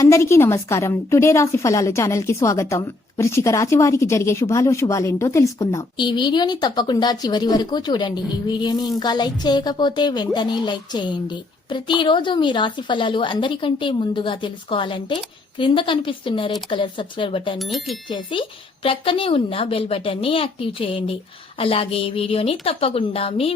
అందరికీ నమస్కారం. టుడే రాశి ఫలాలు ఛానల్ కి స్వాగతం. వృశ్చిక రాశి వారికి జరిగే శుభాలేంటో తెలుసుకుందాం. ఈ వీడియోని తప్పకుండా చివరి వరకు చూడండి. ఈ వీడియోని ఇంకా లైక్ చేయకపోతే వెంటనే లైక్ చేయండి. ప్రతిరోజు మీ రాశి ఫలాలు అందరికంటే ముందుగా తెలుసుకోవాలంటే క్రింద కనిపిస్తున్న రెడ్ కలర్ సబ్స్క్రైబ్ బటన్ ని క్లిక్ చేసి ప్రక్కనే ఉన్న బెల్ బటన్ ని యాక్టివ్ చేయండి. అలాగే ఈ వీడియోని తప్పకుండా మీ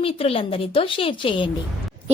మిత్రులందరితో షేర్ చేయండి.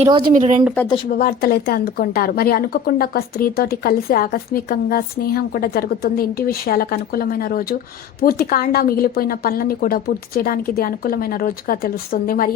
ఈ రోజు మీరు 2 పెద్ద శుభవార్తలు అయితే అందుకుంటారు. మరి అనుకోకుండా ఒక స్త్రీతోటి కలిసి ఆకస్మికంగా స్నేహం కూడా జరుగుతుంది. ఇంటి విషయాలకు అనుకూలమైన రోజు. పూర్తి కాండా మిగిలిపోయిన పనులన్నీ కూడా పూర్తి చేయడానికి ఇది అనుకూలమైన రోజుగా తెలుస్తుంది. మరి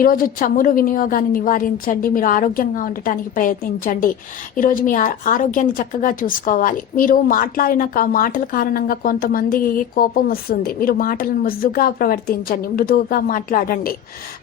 ఈ రోజు చమురు వినియోగాన్ని నివారించండి. మీరు ఆరోగ్యంగా ఉండటానికి ప్రయత్నించండి. ఈరోజు మీ ఆరోగ్యాన్ని చక్కగా చూసుకోవాలి. మీరు మాట్లాడిన మాటల కారణంగా కొంతమందికి కోపం వస్తుంది. మీరు మాటలను ముద్దుగా ప్రవర్తించండి, మృదువుగా మాట్లాడండి.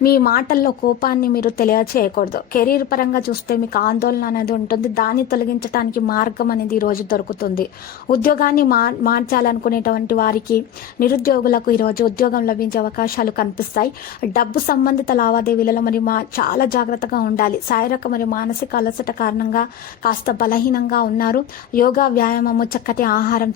మీ మాటల్లో కోపాన్ని మీరు తెలియచేయకూడదు. కెరీర్ పరంగా చూస్తే మీకు ఆందోళన అనేది ఉంటుంది. దాన్ని తొలగించడానికి మార్గం అనేది ఈ రోజు దొరుకుతుంది. ఉద్యోగాన్ని మార్చాలనుకునేటువంటి వారికి, నిరుద్యోగులకు ఈ రోజు ఉద్యోగం లభించే అవకాశాలు కనిపిస్తాయి. డబ్బు సంబంధిత లావాదేవీలలో మరి చాలా జాగ్రత్తగా ఉండాలి. శారీరక మరియు మానసిక అలసట కారణంగా కాస్త బలహీనంగా ఉన్నారు. యోగా, వ్యాయామము, చక్కటి ఆహారం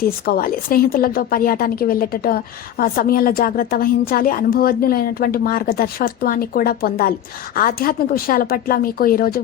తీసుకోవాలి. స్నేహితులతో పర్యటనకి వెళ్ళేట సమయంలో జాగ్రత్త వహించాలి. అనుభవజ్ఞులైనటువంటి మార్గదర్శకత్వాన్ని కూడా పొందాలి. ఆధ్యాత్మిక విషయాల పట్ల మీకు ఈరోజు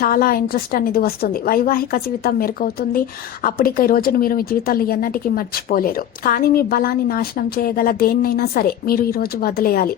చాలా ఇంట్రెస్ట్ అనేది వస్తుంది. వైవాహిక జీవితం మెరుగవుతుంది. అప్పటికి ఈ రోజును మీరు మీ జీవితంలో ఎన్నటికీ మర్చిపోలేరు. కానీ మీ బలాన్ని నాశనం చేయగల దేన్నైనా సరే మీరు ఈ రోజు వదిలేయాలి.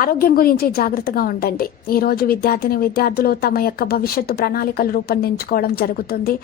ఆరోగ్యం గురించి జాగ్రత్తగా ఉండండి. ఈ రోజు విద్యార్థులు తమ యొక్క భవిష్యత్తు ప్రణాళికలు రూపొందించుకోవడం జరుగుతుంది.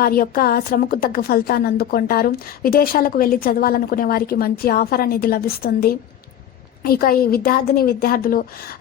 వారి యొక్క శ్రమకు తగ్గ ఫలితాన్ని అందుకుంటారు. విదేశాలకు వెళ్లి చదవాలనుకునే వారికి మంచి ఆఫర్ అనేది లభిస్తుంది. ఇక ఈ విద్యార్థులు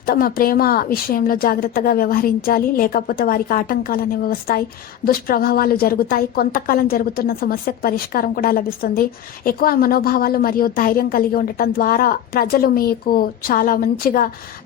తమ ప్రేమ విషయంలో జాగ్రత్తగా వ్యవహరించాలి. లేకపోతే వారికి ఆటంకాలు అనేవి వస్తాయి, దుష్ప్రభావాలు జరుగుతాయి. కొంతకాలం జరుగుతున్న సమస్యకు పరిష్కారం కూడా లభిస్తుంది. ఎక్కువ మనోభావాలు మరియు ధైర్యం కలిగి ఉండటం ద్వారా ప్రజలు మీకు చాలా మంచిగా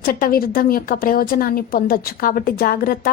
చట్టవిరుద్ధం యొక్క ప్రయోజనాన్ని పొందొచ్చు. కాబట్టి జాగ్రత్త.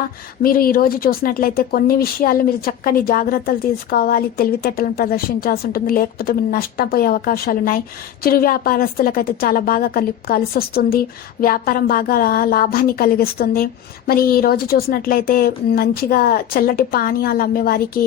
మీరు ఈ రోజు చూసినట్లయితే కొన్ని విషయాలు మీరు చక్కని జాగ్రత్తలు తీసుకోవాలి. తెలివితేటలను ప్రదర్శించాల్సి ఉంటుంది. లేకపోతే మీరు నష్టపోయే అవకాశాలు ఉన్నాయి. చిరు వ్యాపారస్తులకైతే చాలా బాగా కలిసి వస్తుంది. వ్యాపారం బాగా లాభాన్ని కలిగిస్తుంది. మరి ఈ రోజు చూసినట్లయితే మంచిగా చల్లటి పానీయాలు అమ్మే వారికి,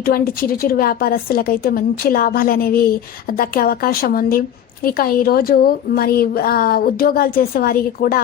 ఇటువంటి చిరు వ్యాపారస్తులకైతే మంచి లాభాలు అనేవి దక్కే అవకాశం ఉంది. ఇక ఈరోజు మరి ఉద్యోగాలు చేసే వారికి కూడా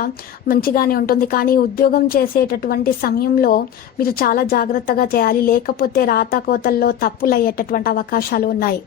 మంచిగానే ఉంటుంది. కానీ ఉద్యోగం చేసేటటువంటి సమయంలో మీరు చాలా జాగ్రత్తగా చేయాలి. లేకపోతే రాతాకోతల్లో తప్పులు అయ్యేటటువంటి అవకాశాలు ఉన్నాయి.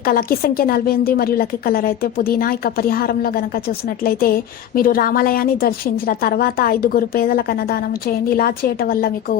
ఇక లక్కీ సంఖ్య 48 మరియు లక్కీ కలర్ అయితే పుదీనా. ఇక పరిహారంలో గనక చూసినట్లయితే మీరు రామాలయాన్ని దర్శించిన తర్వాత 5 పేదలకు అన్నదానం చేయండి. ఇలా చేయటం వల్ల మీకు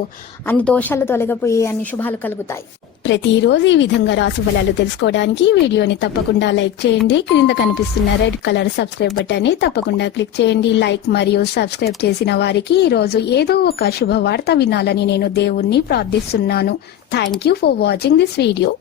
అన్ని దోషాలు తొలగిపోయి అన్ని శుభాలు కలుగుతాయి. ప్రతిరోజు ఈ విధంగా రాశి ఫలాలు తెలుసుకోవడానికి వీడియోని తప్పకుండా లైక్ చేయండి. క్రింద కనిపిస్తున్న రెడ్ కలర్ సబ్స్క్రైబ్ బటన్ ని తప్పకుండా క్లిక్ చేయండి. లైక్ మరియు సబ్స్క్రైబ్ చేసిన వారికి ఈ రోజు ఏదో ఒక శుభవార్త వినాలని నేను దేవుణ్ణి ప్రార్థిస్తున్నాను. Thank you for watching this video.